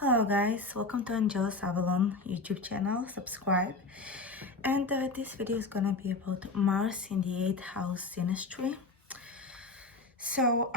Hello guys, welcome to angelasavalon YouTube channel. Subscribe. And this video is gonna be about Mars in the 8th house synastry. So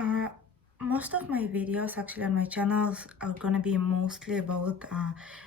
most of my videos actually on my channels are gonna be mostly about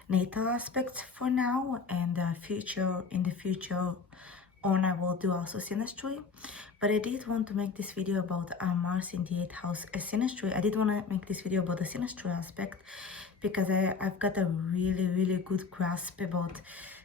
natal aspects for now, and in the future on I will do also synastry. But I did want to make this video about Mars in the 8th house synastry. I did want to make this video about the synastry aspect because I've got a really good grasp about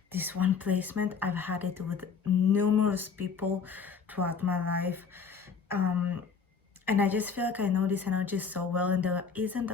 this one placement. I've had it with numerous people throughout my life, and I just feel like I know this energy so well, and there isn't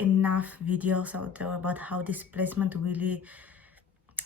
enough videos out there about how this placement really,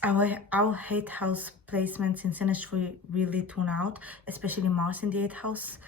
our 8th house placements in synastry really tune out, especially Mars in the 8th house.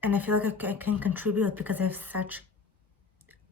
And I feel like I can contribute because I have such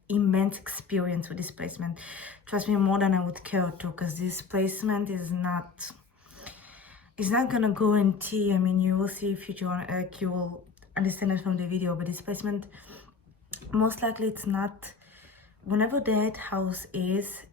immense experience with this placement. Trust me, more than I would care to, because this placement is not gonna guarantee. I mean, you will see future, like you will understand it from the video, but this placement, most likely it's not, whenever the 8th house is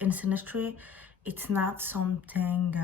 in synastry, it's not something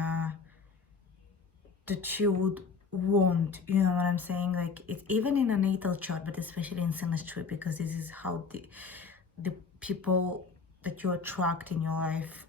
that you would want, you know what I'm saying? Like, it's even in a natal chart, but especially in synastry, because this is how the people that you attract in your life,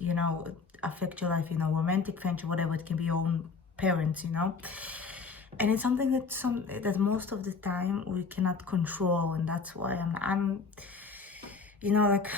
you know, affect your life, you know, romantic, friendship, whatever. It can be your own parents, you know. And it's something that most of the time we cannot control, and that's why I'm you know, like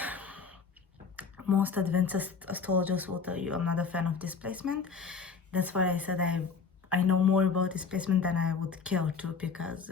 most advanced astrologers will tell you I'm not a fan of this placement. That's why I said I know more about this placement than I would care to, because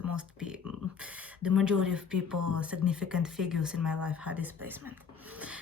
the majority of people, significant figures in my life, had this placement.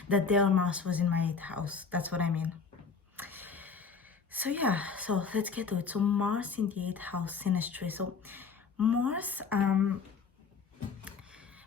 That their Mars was in my 8th house. That's what I mean. So yeah, so let's get to it. So Mars in the 8th house synastry. So Mars,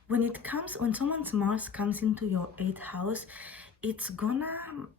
when someone's Mars comes into your 8th house, it's gonna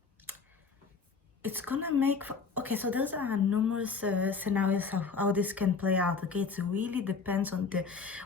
make, okay, so those are numerous scenarios of how this can play out. Okay, it really depends on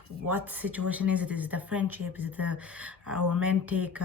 what situation is it. Is it a friendship? Is it a romantic?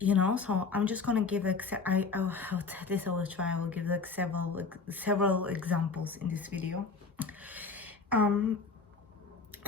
You know, so I'm just gonna give like at least I will try. I will give like several examples in this video.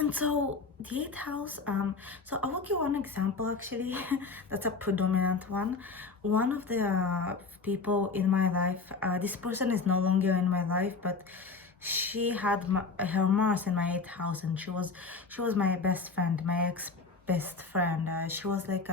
And so the 8th house, so I will give one example actually. That's a predominant one. One of the people in my life, this person is no longer in my life, but she had her Mars in my 8th house, and she was my best friend, my ex-best friend. She was like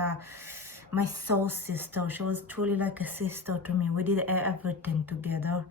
my soul sister. She was truly like a sister to me. We did everything together,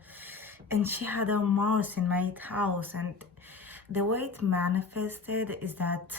and she had her Mars in my 8th house. And the way it manifested is that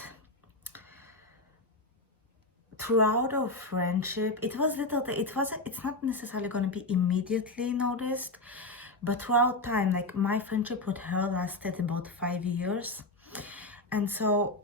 throughout our friendship, it's not necessarily going to be immediately noticed, but throughout time, like my friendship with her lasted about 5 years. And so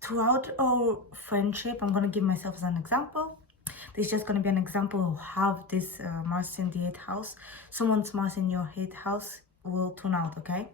throughout our friendship, I'm going to give myself as an example. This is just going to be an example of how this Mars in the 8th house, someone's Mars in your 8th house, will turn out. Okay,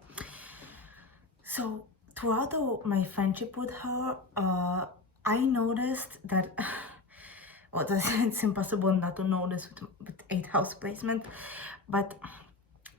so throughout my friendship with her, I noticed that well, it's impossible not to notice with 8th house placement, but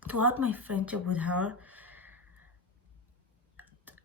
throughout my friendship with her,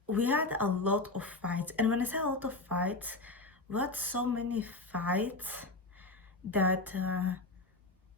we had a lot of fights. And when I say a lot of fights, we had so many fights that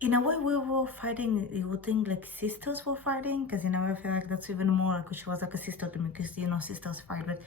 in a way we were fighting. You would think like sisters were fighting, because in a way I feel like that's even more like she was like a sister to me, because you know sisters fight. But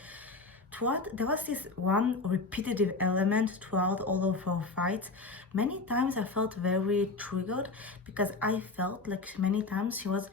there was this one repetitive element throughout all of our fights. Many times I felt very triggered, because I felt like many times she was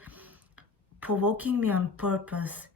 provoking me on purpose.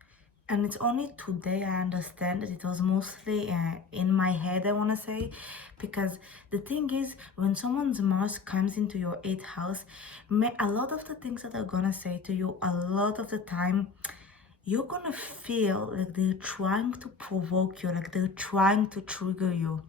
And it's only today I understand that it was mostly in my head, I want to say. Because the thing is, when someone's Mars comes into your 8th house, a lot of the things that they're gonna say to you, a lot of the time, you're gonna feel like they're trying to provoke you, like they're trying to trigger you.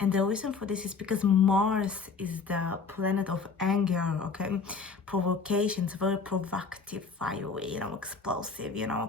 And the reason for this is because Mars is the planet of anger, okay? Provocation. It's very provocative, fiery, you know, explosive, you know,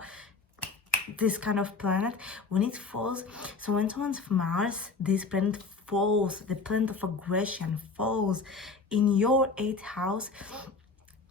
this kind of planet, when it falls, so when someone's Mars, this planet falls, the planet of aggression falls in your 8th house.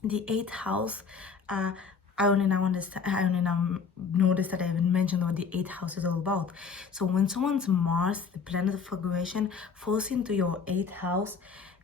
The 8th house, I only now understand, I only now notice that I haven't mentioned what the 8th house is all about. So when someone's Mars, the planet of aggression, falls into your 8th house,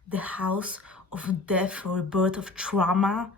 the house of death, rebirth, of trauma,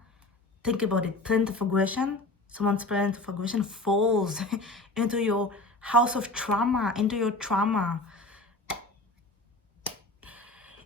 think about it, planet of aggression, someone's planet of aggression falls into your house of trauma, into your trauma.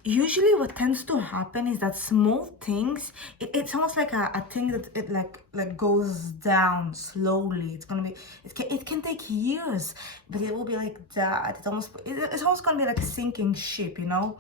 Usually what tends to happen is that small things, it's almost like a thing that it like goes down slowly. It's gonna be, it can take years, but it will be like that. It's almost gonna be like a sinking ship, you know?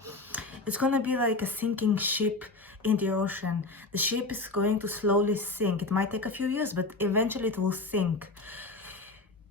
It's gonna be like a sinking ship in the ocean. The ship is going to slowly sink. It might take a few years, but eventually it will sink.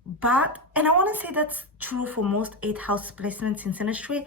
But, and I want to say that's true for most 8th house placements in synastry,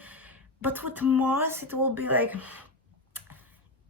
but with Mars, it will be like,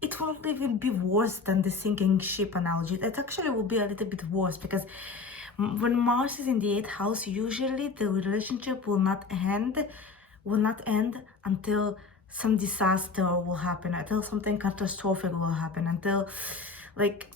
it won't even be worse than the sinking ship analogy. It actually will be a little bit worse, because when Mars is in the 8th house, usually the relationship will not end until some disaster will happen, until something catastrophic will happen, until like,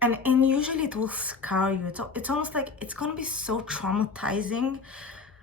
and usually it will scar you. It's almost like it's gonna be so traumatizing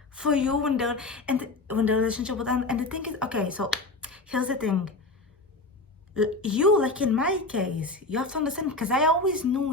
for you when the relationship will end. And the thing is, okay, so here's the thing. You, like in my case, you have to understand, because I always knew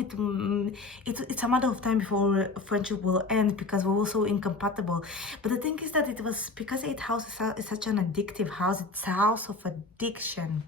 it's a matter of time before friendship will end, because we're also incompatible. But the thing is that it was because 8th house is such an addictive house. It's a house of addiction.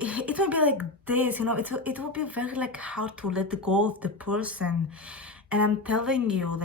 It will be like this, you know, it will be very like hard to let go of the person. And I'm telling you,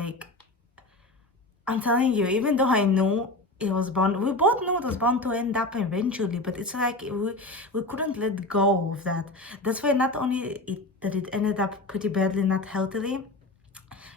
even though I knew it was bound, we both knew it was bound to end up eventually, but it's like we couldn't let go of that. That's why not only that it ended up pretty badly, not healthily,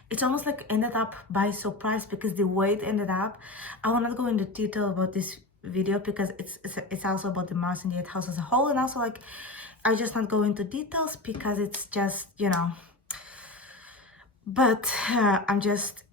it's almost like ended up by surprise, because the way it ended up, I will not go into detail about this video, because it's also about the Mars in the 8th house as a whole, and also like I just not go into details because it's just, you know. But I'm just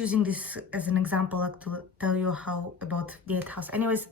using this as an example, like, to tell you how about the 8th house. Anyways,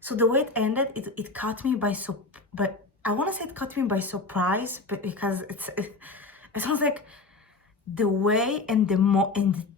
so the way it ended, it caught me by but I want to say it caught me by surprise, but because it sounds like the way and the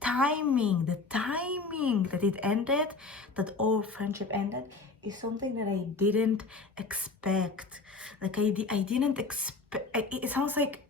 timing that it ended, that our friendship ended, is something that I didn't expect. Like I didn't expect. It sounds like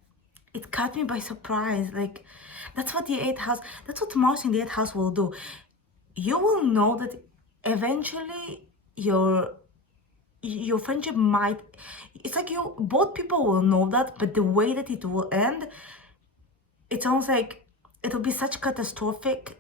it caught me by surprise. Like that's what the 8th house, that's what Mars in the 8th house will do. You will know that eventually your friendship might, it's like both people will know that, but the way that it will end, it sounds like it will be such catastrophic.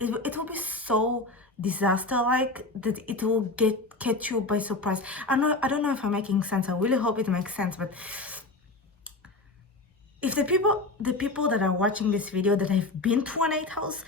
It will be so disaster-like that it will catch you by surprise. I don't know if I'm making sense. I really hope it makes sense. But if the people that are watching this video that have been through an 8th house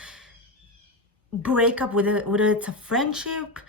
break up, whether it's a friendship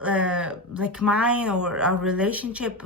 like mine, or a relationship,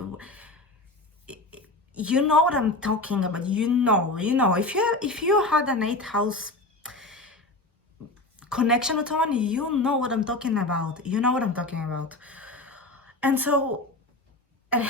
you know what I'm talking about. You know, if you had an 8th house connection with someone, you know what I'm talking about. And so, and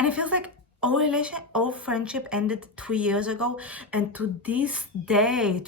it feels like our friendship ended 3 years ago, and to this day,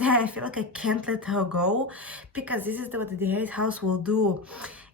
I feel like I can't let her go, because this is what the 8th house will do.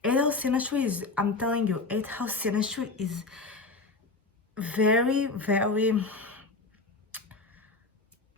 8th house synastry is, I'm telling you, 8th house synastry is very, very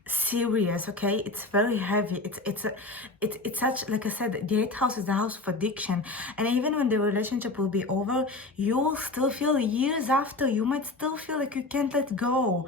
serious. Okay, it's very heavy. It's such, like I said, the 8th house is the house of addiction, and even when the relationship will be over, you will still feel, years after, you might still feel like you can't let go.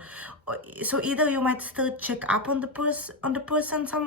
So either you might still check up on the person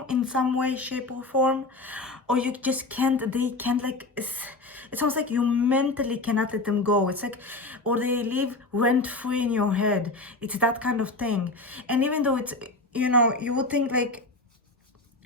in some way, shape, or form, or you just can't. They can't, like, it sounds like you mentally cannot let them go. It's like, or they live rent-free in your head. It's that kind of thing. And even though it's, you know, you would think, like,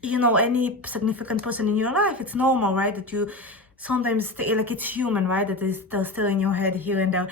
you know, any significant person in your life, it's normal, right? That you sometimes stay, like, it's human, right? That they're still in your head here and there.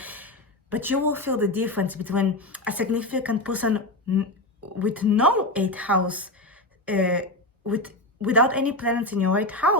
But you will feel the difference between a significant person with no eighth house, with without any planets in your eighth house.